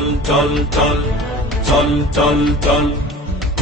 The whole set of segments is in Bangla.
চল চল চল চল চল চল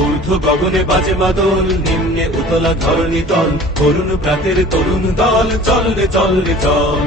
ঊর্ধ্ব গগনে বাজে মাদল, নিম্নে উতলা ধরণী তল, তরুণ প্রাতের তরুণ দল, চল রে চল রে চল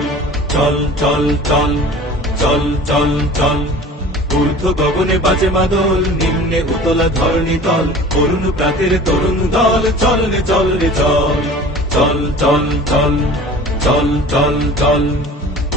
চল চল চল চল চল চল ঊর্ধ্ব গগনে বাজে মাদল, নিম্নে উতলা ধরণী তল, তরুণ প্রাতের তরুণ দল, চল রে চল রে চল চল চল চল চল চল চল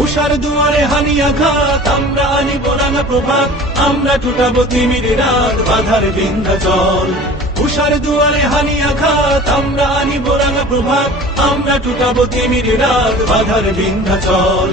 উষার দুয়ারে হানি আঘাত, আমরা আনিব রাঙা প্রভাত, আমরা টুটাবো তিমির রাত, বাধার বিন্ধ্যাচল। উষার দুয়ারে হানি আঘাত, আমরা আনিব রাঙা প্রভাত, আমরা টুটাবো তিমির রাত, বাধার বিন্ধ্যাচল।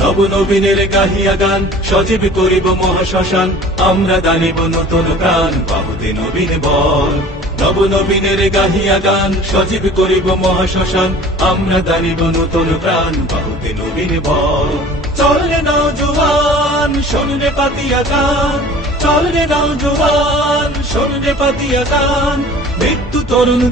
নব নবীনের গাহিয়া গান, সজীব করিব মহাশ্মশান, আমরা দানিব নতুন প্রাণ, বাহুতে নবীন বল। নব নবীনের গাহিয়া গান, সজীব করিব মহাশ্মশান, আমরা দানিব নতুন প্রাণ, বাহুতে নবীন বল। চল রে নওজোয়ান, শোন রে পাতিয়া গান, চল রে নওজোয়ান, শোন রে পাতিয়া গান, মৃত্যু তরুণ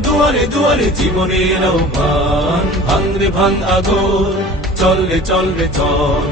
দুয়ারে দুয়ারে জীবনের আহ্বান, ভাঙ রে ভাঙ আগর, চল রে চল রে চল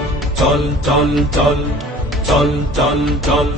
চল চল চল চল চল চল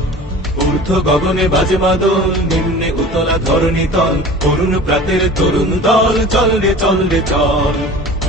ঊর্ধ্ব গগনে বাজে মাদল, নিম্নে উতলা ধরণী তল, তরুণ প্রাতের তরুণ দল, চল রে চল রে চল।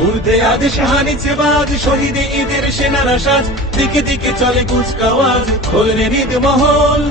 ঊর্ধ্বে আদেশ হানিছে বাজ, শহীদে ঈদের সেনারা সাজ, দিকে দিকে চলে কুচকাওয়াজ, খোল রে হৃদ মহল।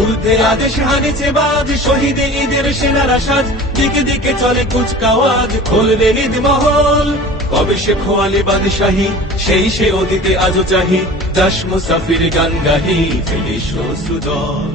ঊর্ধ্বে আদেশ হানিছে বাজ, শহীদে ঈদের সেনারা সাজ, দিকে দিকে চলে কুচকাওয়াজ, খোল রে হৃদ মহল। কবে সে খোয়ালে বাদশাহী, সেই সে অতীতে আজও চাহি, দাস মুসাফির গান গাহি, ফেলিস অশ্রু জল।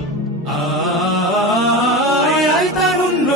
আয় আয় তারুণ্য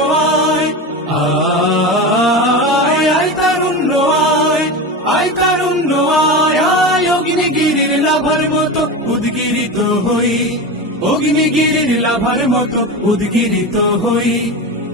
আয়, আয় আয় তারুণ্য আয়, আয় তারুণ্য আয়, আয় অগ্নিগিরির লাভার মতো উদ্গিরিত হই, অগ্নিগিরির লাভার মতো উদ্গিরিত হই,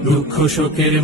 দুঃখ শোকের